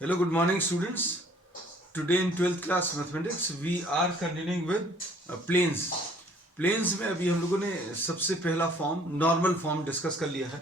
Hello, good morning, students. Today in 12th class mathematics, we are continuing with planes. Planes में अभी हम लोगों ने सबसे पहला फॉर्म नॉर्मल फॉर्म डिस्कस कर लिया है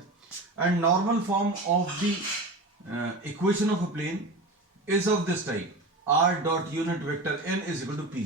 and normal form of the equation of a plane is of this type r dot unit vector n is equal to p.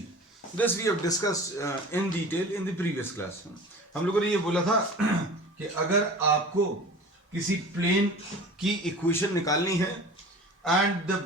This we have discussed in detail in the previous class. हम लोगों ने ये बोला था कि अगर आपको किसी प्लेन की इक्वेशन निकालनी है and the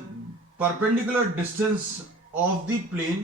perpendicular distance of the plane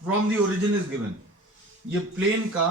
from the origin is given. ये प्लेन का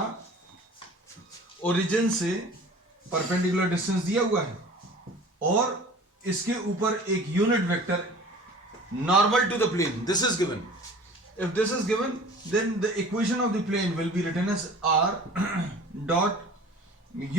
ओरिजिन से परपेंडिकुलर डिस्टेंस दिया हुआ है और इसके ऊपर एक unit vector normal to the plane this is given. If this is given, then the equation of the plane will be written as r dot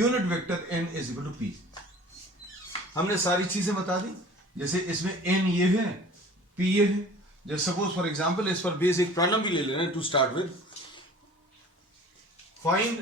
unit vector n is equal to p. हमने सारी चीजें बता दी. जैसे इसमें n ये है, p ये है. जैसे सपोज फॉर एग्जांपल इस पर बेस एक प्रॉब्लम भी ले लेना है to start with. Find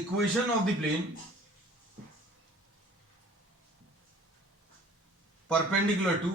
equation of the plane perpendicular to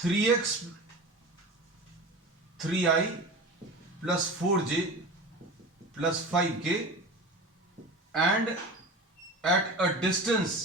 three x 3i plus 4j plus 5k and at a distance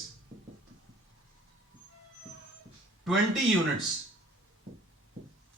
20 units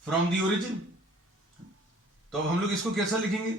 from the origin. तो अब हम लोग इसको कैसा लिखेंगे?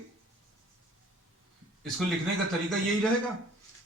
इसको लिखने का तरीका यही रहेगा.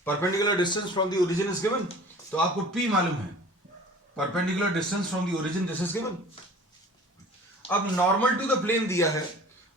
Perpendicular distance from the origin is given, तो आपको p मालूम है. Perpendicular distance from the origin this is given. अब नॉर्मल टू द प्लेन दिया है.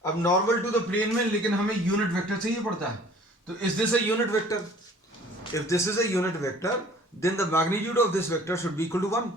अब नॉर्मल टू द प्लेन में लेकिन हमें यूनिट वेक्टर चाहिए पड़ता है. तो is this a unit vector? If this is a unit vector then the magnitude of this vector should be equal to 1.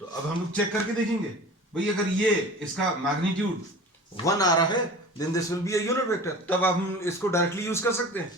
तो अब हम लोग चेक करके देखेंगे भाई अगर ये इसका मैग्नीट्यूड 1 आ रहा है then this will be a unit vector. तब आप हम इसको डायरेक्टली यूज कर सकते हैं.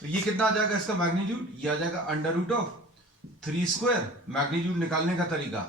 तो ये कितना आ जाएगा इसका मैग्नीट्यूड? ये आ जाएगा under root of 3 square magnitude निकालने का तरीका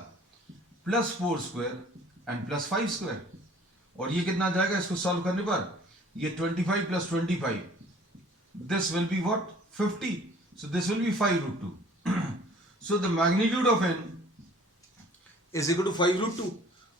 plus 4 square and plus 5 square. और ये कितना आ जाएगा इसको सॉल्व करने पर? ये 25 plus 25 this will be what 50. So this will be 5 root 2. So the magnitude of n is equal to 5 root 2.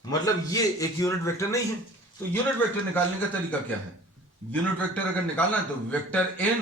मतलब ये एक यूनिट वेक्टर नहीं है. तो यूनिट वेक्टर निकालने का तरीका क्या है? यूनिट वेक्टर अगर निकालना है तो वेक्टर n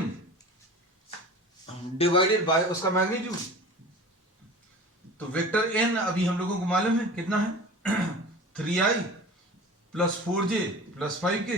डिवाइडेड बाय उसका मैग्नीट्यूड. तो वेक्टर n अभी हम लोगों को मालूम है कितना है 3i plus 4j plus 5k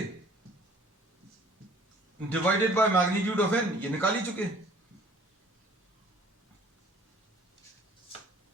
divided by magnitude of n. ये निकाल ही चुके.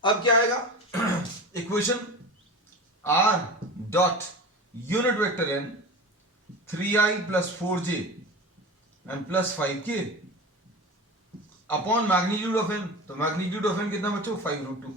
अब क्या आएगा? इक्वेशन r dot unit vector n 3i plus 4j and plus 5k upon magnitude of n. तो मैग्नीट्यूड ऑफ n कितना बच्चों? 5 root 2.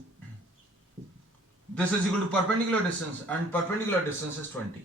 This is equal to perpendicular distance and perpendicular distance is 20.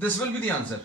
This will be the answer.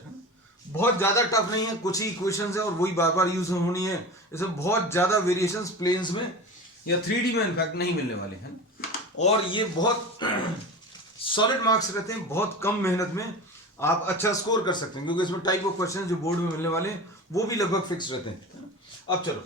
बहुत ज्यादा tough नहीं है, कुछ ही equations है और वही बार बार यूज होनी है. इसमें बहुत ज्यादा वेरिएशंस प्लेन्स में या 3D में इनफैक्ट नहीं मिलने वाले हैं. और ये बहुत सॉलिड मार्क्स रहते हैं. बहुत कम मेहनत में आप अच्छा स्कोर कर सकते हैं क्योंकि इसमें टाइप ऑफ क्वेश्चन जो बोर्ड में मिलने वाले हैं वो भी लगभग फिक्स रहते हैं. अब चलो,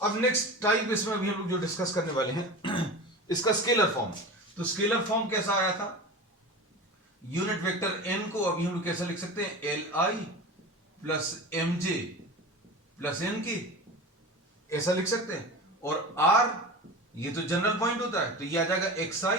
अब नेक्स्ट टाइप इसमें अभी हम लोग जो डिस्कस करने वाले हैं इसका स्केलर फॉर्म. तो स्केलर फॉर्म कैसा आया था? यूनिट वेक्टर n को अभी हम लोग कैसा लिख सकते हैं? li plus mj plus nk ऐसा लिख सकते हैं. और r ये तो जनरल पॉइंट होता है तो ये आ जाएगा xi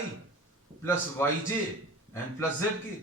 plus yj and plus zk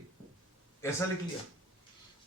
ऐसा लिख लिया.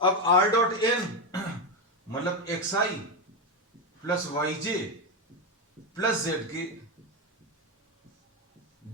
अब r डॉट n मतलब xi plus yj plus zk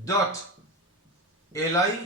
dot li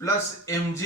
plus mj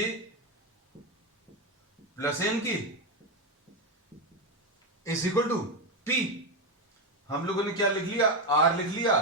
plus nk is equal to p. हम लोगों ने क्या लिख लिया? r लिख लिया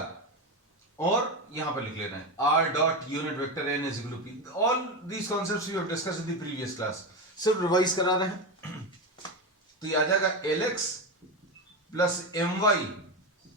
और यहां पर लिख लेना है r dot unit vector n is equal to p. All these concepts we have discussed in the previous class. सिर्फ रिवाइज करा रहे हैं. तो ये आ जाएगा lx plus my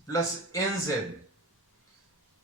plus nz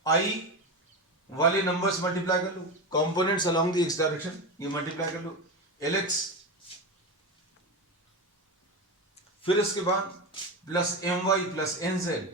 i वाले नंबर्स मल्टीप्लाई कर लो, components along the x direction, ये मल्टीप्लाई कर लो, lx फिर इसके बाद plus m y plus n z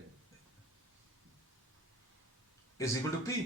is equal to p.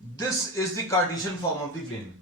This is the Cartesian form of the plane.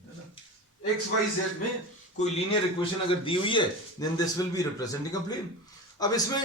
X y z में कोई लीनियर इक्वेशन अगर दी हुई है then this will be representing a plane. अब इसमें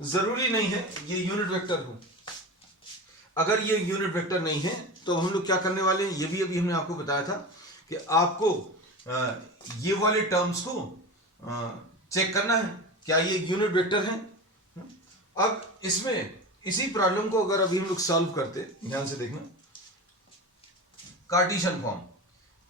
जरूरी नहीं है ये यूनिट वेक्टर हो. अगर ये यूनिट वेक्टर नहीं है तो हम लोग क्या करने वाले हैं, ये भी अभी हमने आपको बताया था कि आपको ये वाले टर्म्स को चेक करना है क्या ये यूनिट वेक्टर है. अब इसमें इसी प्रॉब्लम को अगर अभी हम लोग सॉल्व करते, ध्यान से देखना, कार्टेशियन फॉर्म,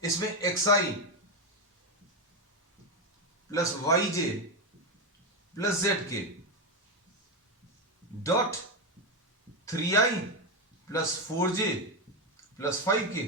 इसमें x i plus y j plus z k dot 3i plus 4j plus 5k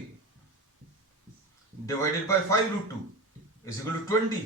divided by 5√2 is equal to 20.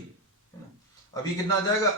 अभी कितना आ जाएगा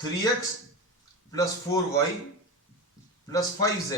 3x plus 4y plus 5z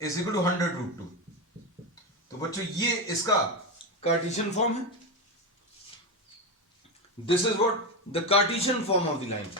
is equal to 100√2. तो बच्चों ये इसका कार्टेशियन फॉर्म है. This is what the Cartesian form of the line.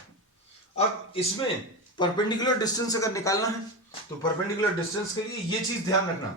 अब इसमें परपेंडिकुलर डिस्टेंस अगर निकालना है तो परपेंडिकुलर डिस्टेंस के लिए ये चीज ध्यान रखना,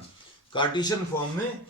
कार्टेशियन फॉर्म में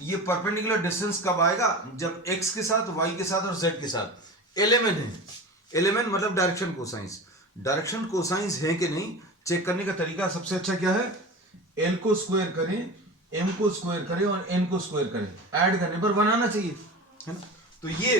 ये परपेंडिकुलर डिस्टेंस कब आएगा, जब x के साथ, y के साथ और z के साथ एलिमेंट है. एलिमेंट मतलब डायरेक्शन कोसाइंस. डायरेक्शन कोसाइंस है कि नहीं चेक करने का तरीका सबसे अच्छा क्या है, l को स्क्वायर करें, m को स्क्वायर करें और n को स्क्वायर करें, ऐड करने पर 1 आना चाहिए, है ना. तो ये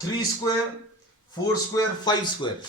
3 square 4 square 5 square,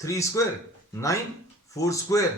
3 square 9, 4 square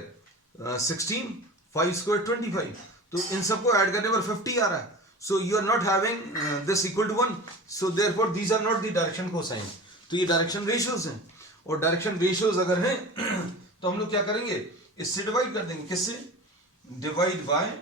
16, 5 square 25. तो इन सबको ऐड करने पर 50 आ रहा है. So you are not having this equal to 1, so therefore these are not the direction cosine. तो ये डायरेक्शन रेशियोज हैं, और डायरेक्शन रेशियोज अगर हैं तो हम लोग क्या करेंगे, इससे डिवाइड कर देंगे. किससे? Divide by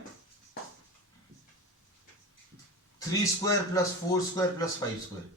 3 square plus 4 square plus 5 square,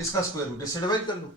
इसका स्क्वायर रूट इससे डिवाइड कर लो,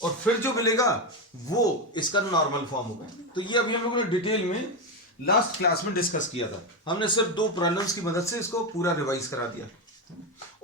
और फिर जो मिलेगा वो इसका नॉर्मल फॉर्म होगा. तो ये अभी हम लोगों ने डिटेल में लास्ट क्लास में डिस्कस किया था. हमने सिर्फ 2 प्रॉब्लम्स की मदद से इसको पूरा रिवाइज करा दिया,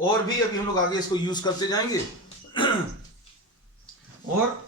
और भी अभी हम लोग आगे इसको यूज करते जाएंगे और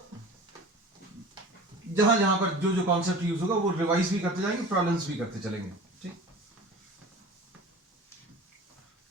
जहां जहां पर जो जो कॉन्सेप्ट यूज होगा वो रिवाइज भी करते जाएंगे, प्रॉब्लम्स भी करते चलेंगे. ठीक.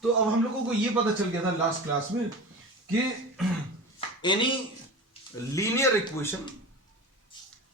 तो अब हम लोगों को ये पता चल गया था लास्ट क्लास में कि any linear equation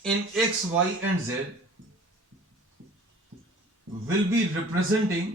in x, y and z will be representing,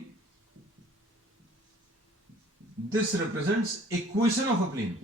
this represents equation of a plane.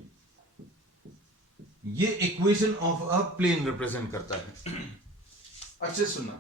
ये equation of a plane represent करता है. अच्छे सुनना,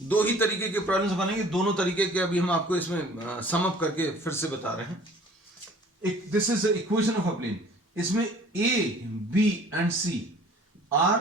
2 ही तरीके के प्रॉब्लम्स बनेंगे, दोनों तरीके के अभी हम आपको इसमें सम अप करके फिर से बता रहे हैं. This is equation of a plane. इसमें a, b and c are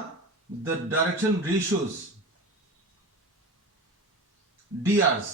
the direction ratios, drs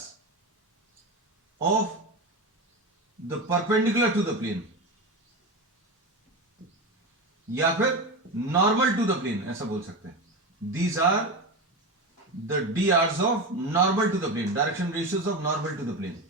of the perpendicular to the plane, या फिर नॉर्मल टू द प्लेन ऐसा बोल सकते हैं. These are the drs of normal to the plane, direction ratios of normal to the plane.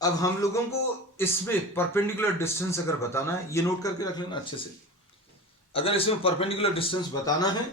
अब हम लोगों को इसमें परपेंडिकुलर डिस्टेंस अगर बताना है, ये नोट करके रख लेना अच्छे से. अगर इसमें परपेंडिकुलर डिस्टेंस बताना है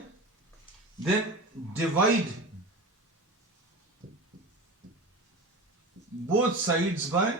then divide both sides by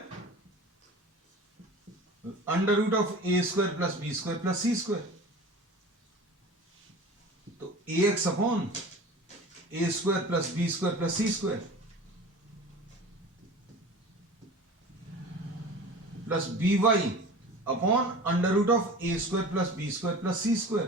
under root of a square plus b square plus c square. तो a x upon a square plus b square plus c square plus b y upon under root of a square plus b square plus c square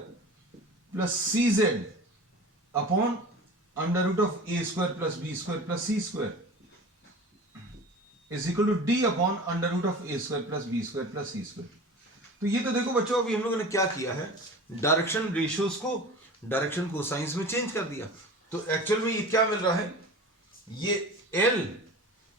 plus c z upon under root of a square plus b square plus c square is equal to d upon under root of a square plus b square plus c square. तो ये तो देखो बच्चों, अभी हम लोगों ने क्या किया है, डायरेक्शन रेशियोज को डायरेक्शन कोसाइंस में चेंज कर दिया. तो एक्चुअल में ये क्या मिल रहा है, ये L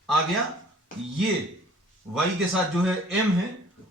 आ गया, ये y के साथ जो है m है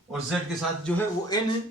और z के साथ जो है वो n है.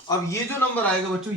अब ये जो नंबर आएगा बच्चों,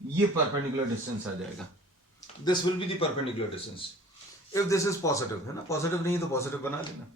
ये परपेंडिकुलर डिस्टेंस आ जाएगा. This will be the perpendicular distance. If this is positive, है ना, पॉजिटिव नहीं है तो पॉजिटिव बना लेना।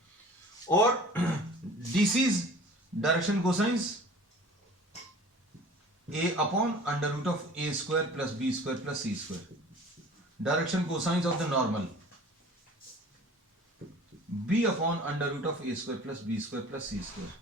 और DCs direction cosines a upon under root of a square plus b square plus c square, direction cosines of the normal b upon under root of a square plus b square plus c square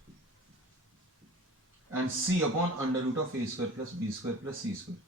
and c upon under root of a square plus b square plus c square।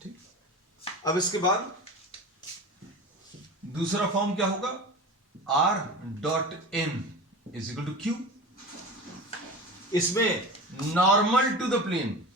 ठीक, अब इसके बाद दूसरा form क्या होगा, r dot n is equal to q। इसमें normal to the plane,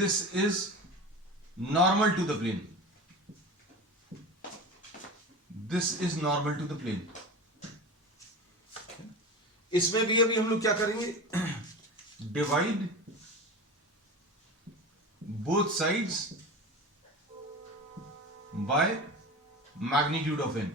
this is normal to the plane, this is normal to the plane. इसमें भी अभी हम लोग क्या करेंगे, divide both sides by magnitude of n।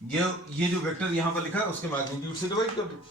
ये जो वेक्टर यहां पर लिखा है उसके मैग्नीट्यूड से डिवाइड कर दो।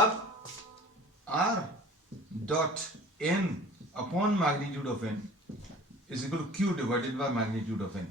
अब r dot n upon magnitude of n is equal to q divided by magnitude of n।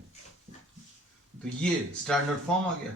तो ये स्टैंडर्ड फॉर्म आ गया।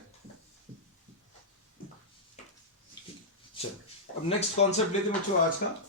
चलो अब नेक्स्ट कॉन्सेप्ट लेते हैं बच्चों आज का।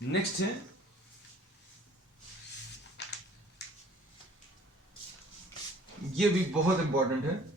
नेक्स्ट है ये भी बहुत इंपॉर्टेंट है,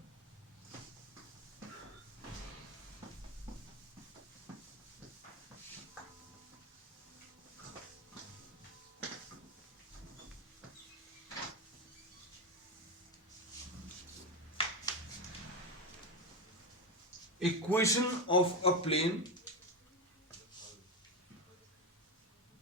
equation of a plane,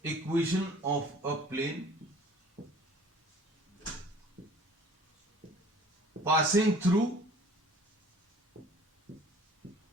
equation of a plane passing through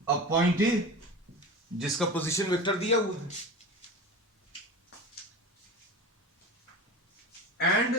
a point A जिसका पोजीशन वेक्टर दिया हुआ है, and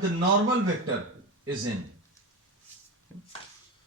the normal vector is in।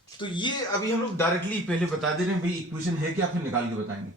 तो ये अभी हम लोग डायरेक्टली पहले बता दे रहे हैं भाई इक्वेशन है क्या, फिर निकाल के बताएंगे।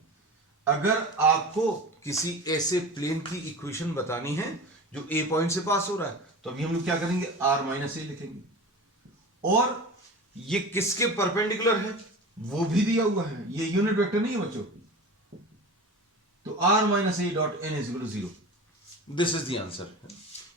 अगर आपको किसी ऐसे प्लेन की इक्वेशन बतानी है जो ए पॉइंट से पास हो रहा है तो अभी हम लोग क्या करेंगे, r माइनस ए लिखेंगे, और ये किसके परपेंडिकुलर है वो भी दिया हुआ है, ये यूनिट वेक्टर नहीं है बच्चों। तो r minus a dot n is equal to 0, this is the answer.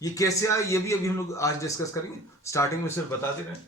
ये कैसे आया ये भी अभी हम लोग आज डिस्कस करेंगे, स्टार्टिंग में सिर्फ बता दे रहे हैं।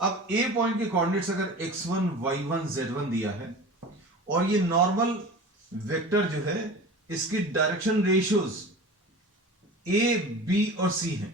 अब ए पॉइंट के कोऑर्डिनेट्स अगर x1 y1 z1 दिया है और ये नॉर्मल वेक्टर जो है इसकी डायरेक्शन रेशियोज a b और c हैं,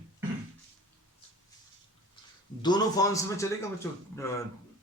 दोनों फॉर्म्स में चलेगा बच्चों।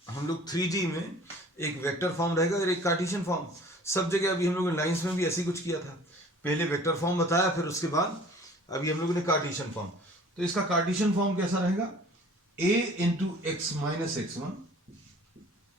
हम लोग 3D में एक वेक्टर फॉर्म रहेगा और एक कार्टेशियन फॉर्म, सब जगह अभी हम लोगों ने लाइंस में भी ऐसे ही कुछ किया था, पहले वेक्टर फॉर्म बताया फिर उसके बाद अभी हम लोगों ने कार्टेशियन फॉर्म। तो इसका कार्टेशियन फॉर्म कैसा रहेगा, a into x minus x1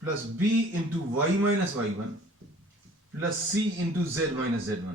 plus b into y minus y1 plus c into z minus z1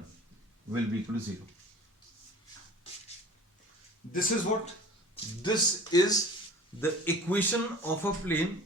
will be equal to 0। This is what, this is the equation of a plane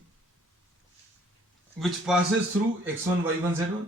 which passes through x1 y1 z1।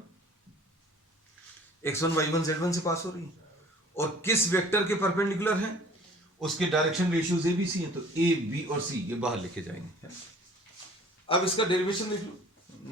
x1 y1 z1 से पास हो रही है और किस vector के perpendicular है, उसके direction ratios a b c है, तो ए बी और सी ये बाहर लिखे जाएंगे। अब इसका डेरिवेशन देख लो।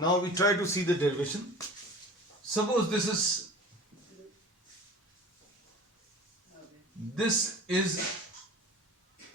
Now we try to see the derivation. Suppose this is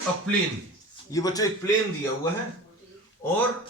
a plane, ये बच्चों एक प्लेन दिया हुआ है और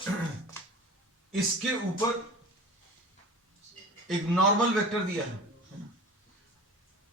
इसके ऊपर एक नॉर्मल वेक्टर दिया है।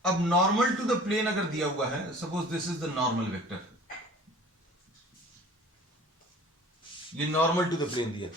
अब नॉर्मल टू द प्लेन अगर दिया हुआ है, suppose this is the normal vector, ये नॉर्मल टू द प्लेन दिया,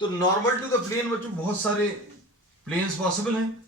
तो नॉर्मल टू द प्लेन बच्चों बहुत सारे प्लेन्स पॉसिबल हैं।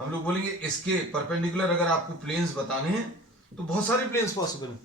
हम लोग बोलेंगे इसके परपेंडिकुलर अगर आपको प्लेन्स बताने हैं तो बहुत सारे प्लेन्स पॉसिबल हैं।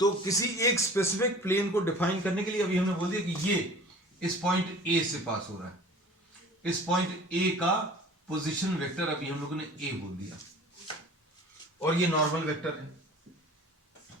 तो किसी एक स्पेसिफिक प्लेन को डिफाइन करने के लिए अभी हमने बोल दिया कि ये इस पॉइंट ए से पास हो रहा है, इस पॉइंट ए का पोजीशन वेक्टर अभी हम लोगों ने ए बोल दिया और ये नॉर्मल वेक्टर है,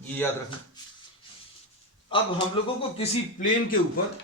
ये याद रखना। अब हम लोगों को किसी प्लेन के ऊपर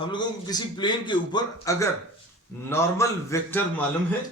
हम लोगों को किसी प्लेन के ऊपर अगर नॉर्मल वेक्टर मालूम है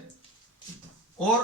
और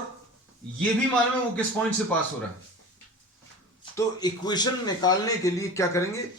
ये भी मालूम है वो किस पॉइंट से पास हो रहा है, तो इक्वेशन निकालने के लिए क्या करेंगे,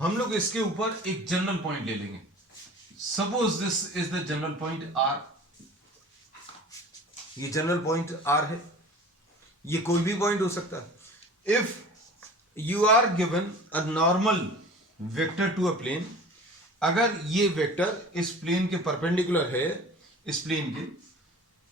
हम लोग इसके ऊपर एक जनरल पॉइंट ले लेंगे. Suppose this is the general point r. ये जनरल पॉइंट आर है, ये कोई भी पॉइंट हो सकता है. If you are given a normal vector to a plane, अगर ये वेक्टर इस प्लेन के परपेंडिकुलर है, इस प्लेन के,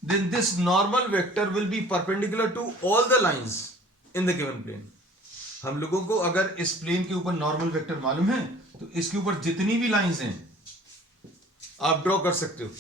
then this normal vector will be perpendicular to all the lines in the given plane. हम लोगों को अगर इस प्लेन के ऊपर नॉर्मल वेक्टर मालूम है तो इसके ऊपर जितनी भी लाइंस हैं आप ड्रॉ कर सकते हो,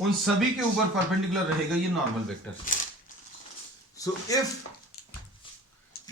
उन सभी के ऊपर परपेंडिकुलर रहेगा ये normal vector. So if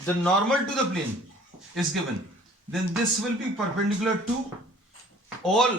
the normal to the plane is given, then this will be perpendicular to all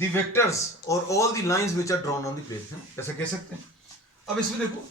the vectors or all the lines which are drawn on the plane. ऐसा कह सकते हैं. अब इसमें देखो,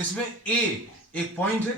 इसमें A एक point है,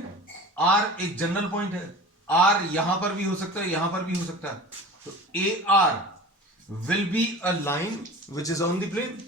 R एक जनरल पॉइंट है, R यहां पर भी हो सकता है, यहां पर भी हो सकता है. तो AR will be a line which is on the plane.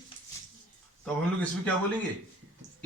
तो अब हम लोग इसमें क्या बोलेंगे,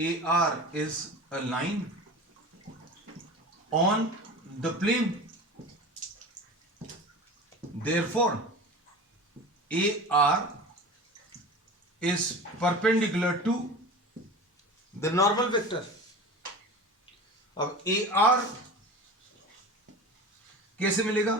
AR is a line on the plane. Therefore AR is perpendicular to the normal vector. अब AR कैसे मिलेगा,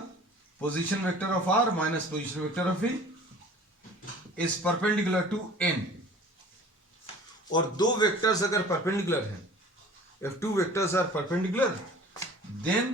position vector of R minus position vector of A is perpendicular to N. और दो वेक्टर्स अगर परपेंडिकुलर हैं, if two vectors are perpendicular, then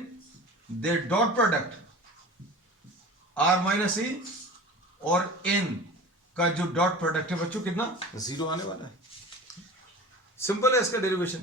their dot product R minus A और n का जो डॉट प्रोडक्ट है बच्चों कितना, 0 आने वाला है. सिंपल है इसका डेरिवेशन,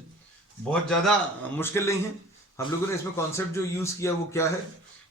बहुत ज्यादा मुश्किल नहीं है. हम लोगों ने इसमें कॉन्सेप्ट जो यूज किया वो क्या है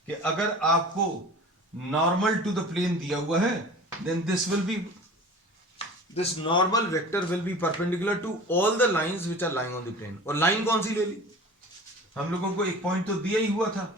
कि अगर आपको नॉर्मल टू द प्लेन दिया हुआ है, then this normal vector will be perpendicular to all the lines which are lying on the plane. और लाइन कौन सी ले ली, हम लोगों को एक पॉइंट तो दिया ही हुआ था,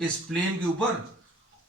इस प्लेन के ऊपर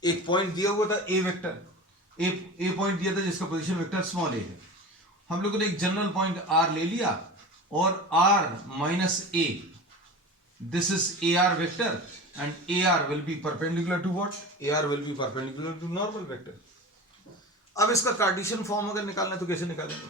एक पॉइंट दिया हुआ था, ए वेक्टर, ए पॉइंट दिया था जिसका पोजीशन वेक्टर स्मॉल ए है. हम लोगों ने एक जनरल पॉइंट आर ले लिया और r minus a, this is a r vector and a r will be perpendicular to what, a r will be perpendicular to normal vector. अब इसका कार्टेशियन फॉर्म अगर निकालना है तो कैसे निकालेंगे,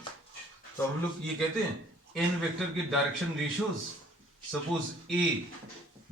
तो हम लोग ये कहते हैं एन वेक्टर के direction ratios, suppose a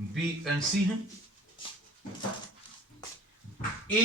b and c हैं. A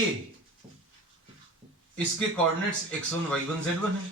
इसके कोऑर्डिनेट्स x1 y1 z1 है,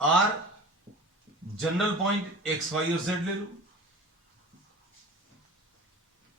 R general point x y और z ले लो,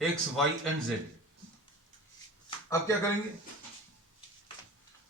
x y एंड z. अब क्या करेंगे,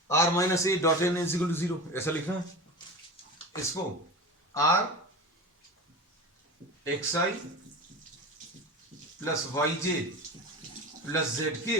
R minus a dot n is equal to 0 ऐसा लिखना है. इसको R xi plus yj plus z के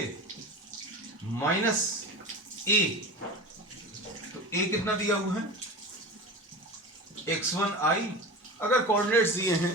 माइनस ए, तो ए कितना दिया हुआ है, x1i. अगर कोऑर्डिनेट्स दिए हैं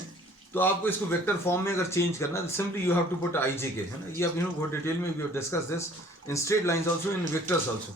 तो आपको इसको वेक्टर फॉर्म में अगर चेंज करना है, simply you have to put ij k, है ना. ये आप बहुत डिटेल में we have discuss this in straight lines also, in vectors also.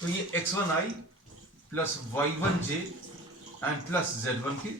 तो ये x1i plus y1j and plus z1 की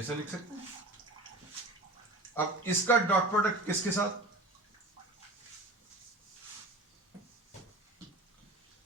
ऐसा लिख सकते हैं. अब इसका डॉट प्रोडक्ट किसके साथ,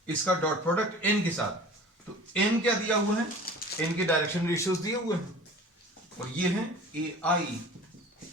इसका डॉट प्रोडक्ट n के साथ. तो n क्या दिया हुआ है, n के डायरेक्शन रेशियोज दिए हुए हैं और ये हैं ai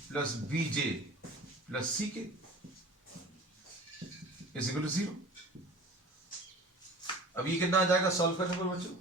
plus bj plus ck is equal to 0. अब ये कितना आ जाएगा सॉल्व करने पर बच्चों,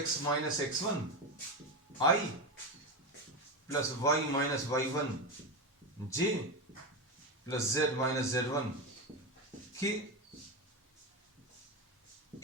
x minus x1 i plus y minus y1 j plus z minus z1 k.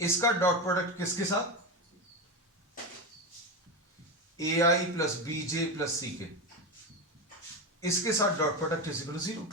इसका डॉट प्रोडक्ट किसके साथ, ai plus bj plus ck, इसके साथ dot product is equal to 0.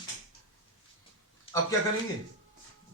अब क्या करेंगे,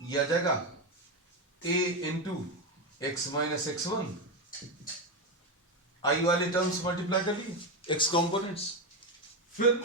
ये आ जाएगा a into x minus x1, i वाले टर्म्स मल्टीप्लाई कर लिए, x कॉम्पोनेंट्स, फिर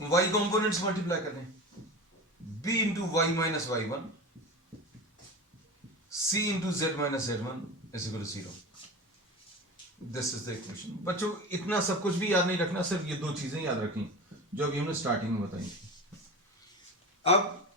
y कंपोनेंट्स मल्टीप्लाई कर लें, b into y minus y one, c into z minus Z one is equal to 0। This is the equation. बच्चों इतना सब कुछ भी याद नहीं रखना, सिर्फ ये दो चीजें याद रखनी जो अभी हमने स्टार्टिंग में बताई थी। अब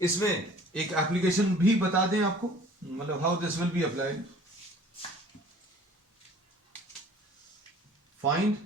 इसमें एक एप्लीकेशन भी बता दें आपको, मतलब how this will be applied. Find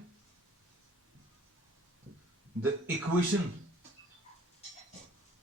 the equation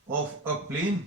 of a plane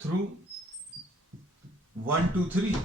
through 1 2 3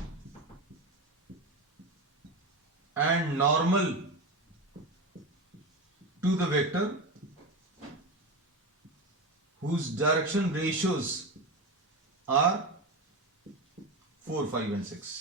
and normal to the vector whose direction ratios are 4 5 and 6।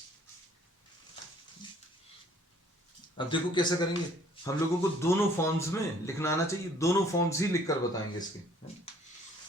अब देखो कैसे करेंगे, हम लोगों को दोनों फॉर्म्स में लिखना आना चाहिए, दोनों फॉर्म्स ही लिखकर बताएंगे इसके।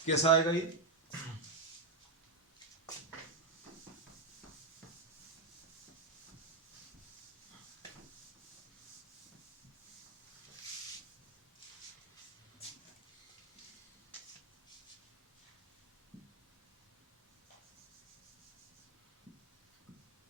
कैसा आएगा ये,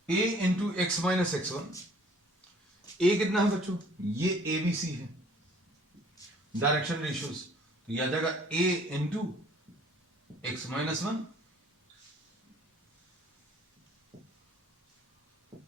a into x minus x one. A कितना है बच्चों, ये ए बी सी है, डायरेक्शन रेशियोज, तो यह आ जाएगा a into x minus one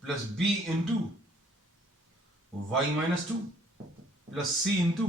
plus b into y minus two plus c into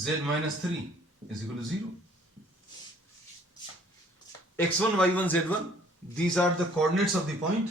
z minus three is equal to 0। x1 y1 z1 these are the coordinates of the point,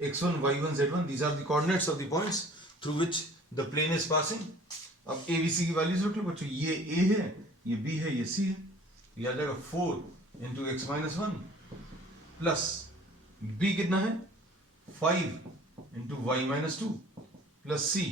x1 y1 z1 these are the coordinates of the points through which the plane is passing। अब a b c की values रख लो बच्चों, ये a है, ये b है, ये c है, तो याद आएगा 4 into x minus one plus b कितना है 5 into y minus two plus c,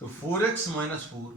तो 4x minus 4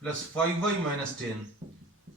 plus 5y minus 10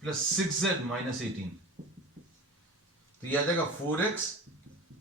plus 6z minus 18, तो यह आ जाएगा 4x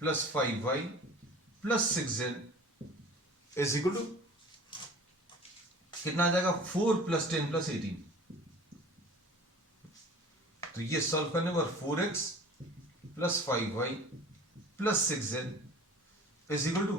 plus 5y plus 6z is equal to कितना आ जाएगा 4 प्लस 10 प्लस 18। तो ये सॉल्व करने पर 4x plus 5y plus 6z is equal to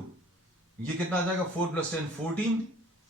ये कितना आ जाएगा 4 प्लस 10 14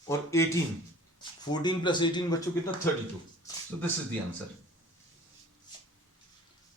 और 18, 14 प्लस 18 बच्चों कितना 32। तो दिस इज द आंसर।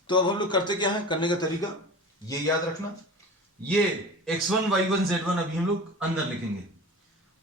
तो अब हम लोग करते क्या है, करने का तरीका ये याद रखना, ये x1 y1 z1 अभी हम लोग अंदर लिखेंगे,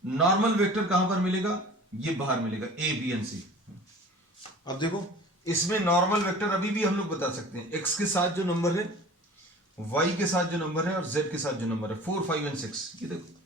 नॉर्मल वेक्टर कहां पर मिलेगा, ये बाहर मिलेगा a b and c। अब देखो इसमें नॉर्मल वेक्टर अभी भी हम लोग बता सकते हैं, x के साथ जो नंबर है, y के साथ जो नंबर है और z के साथ जो नंबर है 4 5 and 6, ये देखो।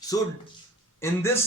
So in this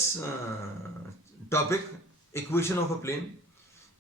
topic, equation of a plane,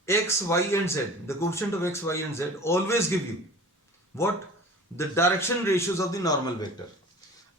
x, y and z, the coefficient of x, y and z always give you what? The direction ratios of the normal vector।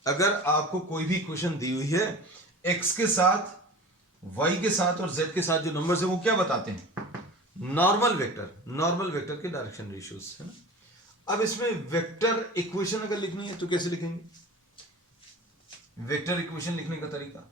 अगर आपको कोई भी equation दी हुई है, x के साथ, y के साथ और z के साथ जो नंबर्स है वो क्या बताते हैं, नॉर्मल वेक्टर के डायरेक्शन रेशियोज है ना। अब इसमें वेक्टर इक्वेशन अगर लिखनी है तो कैसे लिखेंगे, वेक्टर इक्वेशन लिखने का तरीका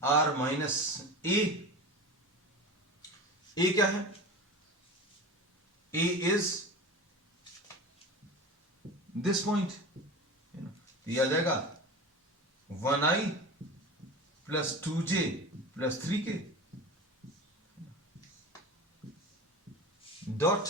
r माइनस ए क्या है, a इज दिस पॉइंट, दिया जाएगा 1i plus 2j plus 3k dot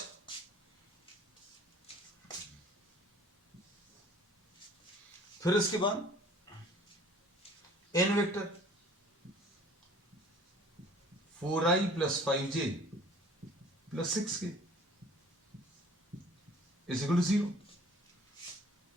फिर इसके बाद n vector 4i plus 5j plus 6k is equal to 0।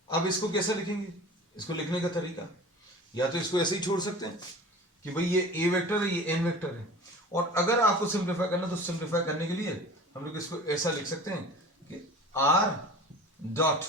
अब इसको कैसे लिखेंगे, इसको लिखने का तरीका या तो इसको ऐसे ही छोड़ सकते हैं कि भाई ये a वेक्टर है, ये n वेक्टर है, और अगर आपको सिंप्लीफाई करना तो सिंप्लीफाई करने के लिए हम लोग इसको ऐसा लिख सकते हैं कि r डॉट,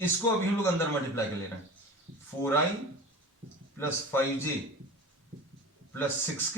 इसको अभी हम लोग अंदर मल्टीप्लाई कर ले रहे हैं, 4i plus 5j plus 6k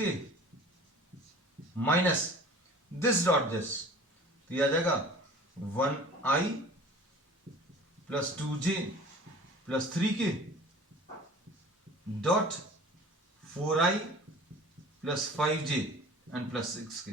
minus this dot this, तो यह आ जाएगा 1i plus 2j plus 3k dot 4i plus 5j and plus 6k।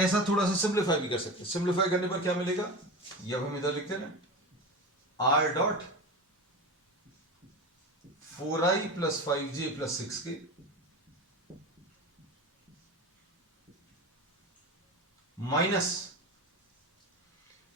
ऐसा थोड़ा सा सिंप्लीफाई भी कर सकते हैं। सिंप्लीफाई करने पर क्या मिलेगा, ये अब हम इधर लिखते हैं ना, r dot 4i plus 5j plus 6k minus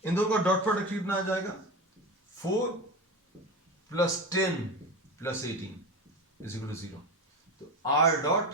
इन दोनों का डॉट प्रोडक्ट कितना आ जाएगा, 4 plus 10 plus 18 is equal to 0। तो r dot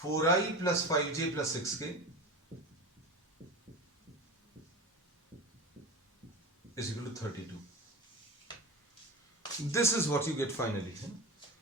4i plus 5j plus 6k is equal to 32. This is what you get finally.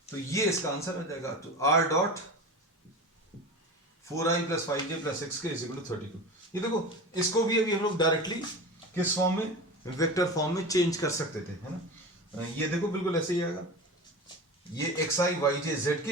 तो ये इसका आंसर आ जाएगा। तो r dot 4i plus 5j plus 6k is equal to 32। ये देखो, इसको भी अभी हम लोग डायरेक्टली किस फॉर्म में, वेक्टर फॉर्म में चेंज कर सकते थे, है ना। ये देखो बिल्कुल ऐसे ही आएगा, ये xi yj zk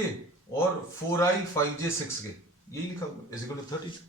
और 4i 5j 6k यही लिखा हुआ is equal to 32।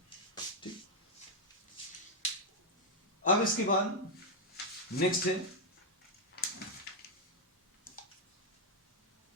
ठीक, अब इसके बाद नेक्स्ट है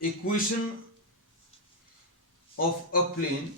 equation of a plane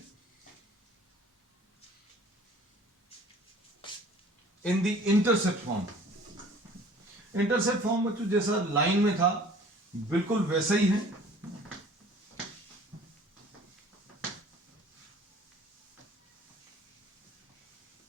in the intercept form. Intercept form बच्चों जैसा लाइन में था बिल्कुल वैसा ही है।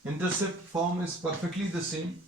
Intercept form is perfectly the same.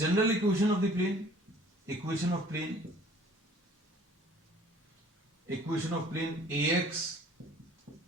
General equation of the plane, equation of plane ax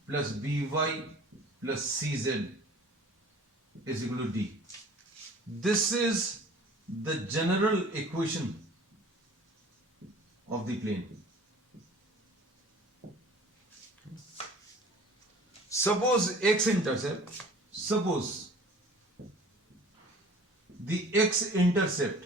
plus by plus cz is equal to d. This is the general equation of the plane. Suppose x-intercept, suppose the x-intercept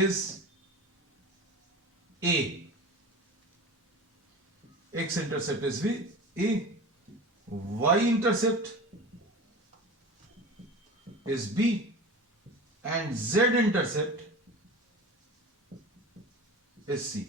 is a, x-intercept is a, y-intercept is b and z-intercept is c।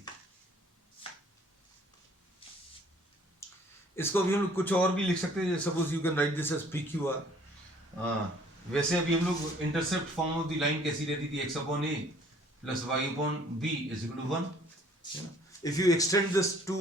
इसको अभी हम लोग कुछ और भी लिख सकते हैं, suppose you can write this as p q r. वैसे अभी हम लोग intercept form of the line कैसी रहती थी, x upon a plus y upon b is equal to 1। If you extend this to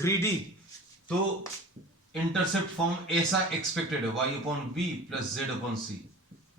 3D तो इंटरसेप्ट फॉर्म ऐसा expected है, y upon b plus z upon c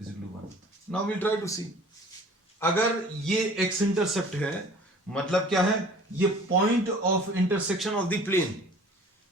is equal to 1। Now we try to see, अगर ये x intercept है मतलब क्या है, ये point of intersection of the plane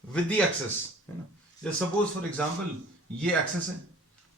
with the axes, है ना। जैसे सपोज फॉर एग्जांपल ये एक्सेस है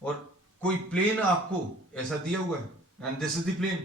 और कोई प्लेन आपको ऐसा दिया हुआ है and this is the plane.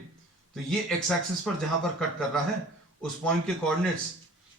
तो ये एक्स एक्सिस पर जहां पर कट कर रहा है उस पॉइंट के कोऑर्डिनेट्स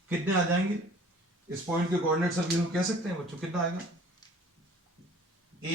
कितने आ जाएंगे, इस पॉइंट के कोऑर्डिनेट्स अभी हम कह सकते हैं बच्चों कितना आएगा, a,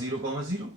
0, 0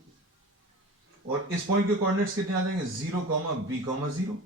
और इस पॉइंट के कोऑर्डिनेट्स कितने आ जाएंगे 0, b, 0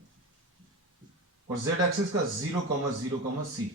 और z एक्सिस का 0, 0, c,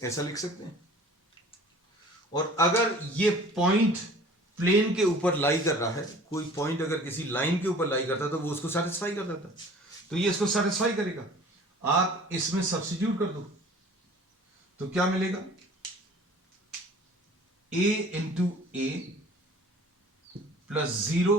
ऐसा लिख सकते हैं। और अगर ये पॉइंट प्लेन के ऊपर लाई कर रहा है, कोई पॉइंट अगर किसी लाइन के ऊपर लाई करता है तो वो उसको सेटिस्फाई कर देता है, तो ये इसको सेटिस्फाई करेगा। आप इसमें सब्स्टिट्यूट कर दो तो क्या मिलेगा, a into a plus 0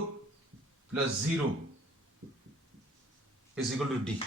is equal to d.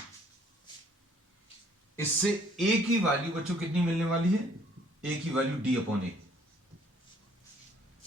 इससे a की वैल्यू बच्चों कितनी मिलने वाली है, a की वैल्यू d अपॉन a,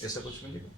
ऐसा कुछ मिलेगा।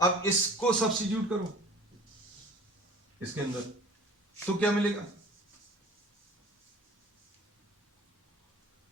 अब इसको सब्स्टिट्यूट करो इसके अंदर तो क्या मिलेगा,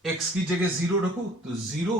x की जगह 0 रखो तो 0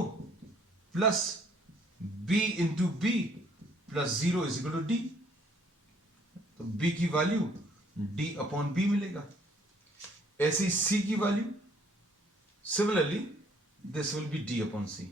plus b into b plus 0 is equal to d। तो b की वैल्यू d अपॉन b मिलेगा। ऐसी c की value similarly this will be d upon c।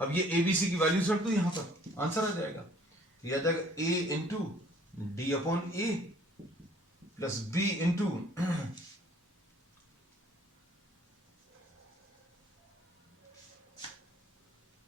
अब ये ए बी सी की वैल्यूज रख दो यहां पर, आंसर आ जाएगा। ये आ जाएगा ए into D upon a plus B into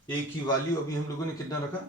ए की वैल्यू अभी हम लोगों ने कितना रखा,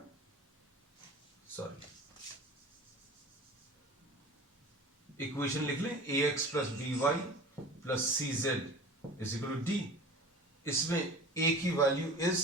सॉरी, इक्वेशन लिख लें, a x plus b y plus c z is equal to d. इसमें ए की value is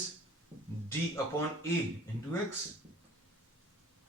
d upon a into x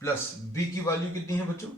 plus b की वैल्यू कितनी है बच्चों,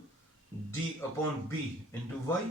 d upon b into y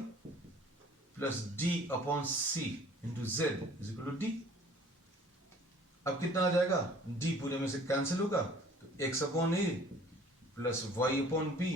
plus d upon c into z is equal to d. अब कितना आ जाएगा, डी पूरे में से कैंसिल होगा तो x upon a plus y upon b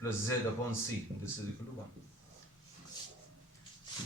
plus z upon c, this is equal to 1।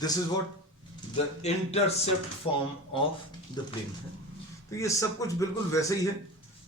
This is what the intercept form of the plane है। तो ये सब कुछ बिल्कुल वैसे ही है।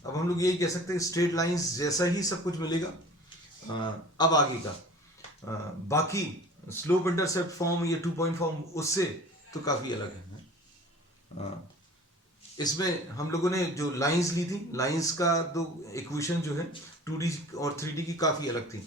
अब हम लोग यही कह सकते हैं स्ट्रेट लाइंस जैसा ही सब कुछ मिलेगा। अब आगे का बाकी स्लोप इंटरसेप्ट फॉर्म, ये 2 पॉइंट फॉर्म, उससे तो काफी अलग है। इसमें हम लोगों ने जो लाइंस ली थी, लाइंस का तो इक्वेशन जो है 2D और 3D की काफ़ी अलग थी,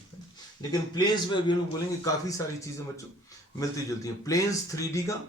लेकिन प्लेन्स में अभी हम लोग बोलेंगे काफ़ी सारी चीज़ें बच्चों मिलती जुलती हैं। प्लेन्स 3D का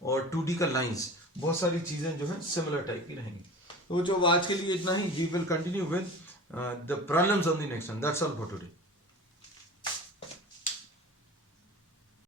और 2D का लाइंस, बहुत सारी चीज़ें जो है सिमिलर टाइप की रहेंगी। तो जो आज के लिए इतना ही, we will continue with the problems on the next one. That's all for today.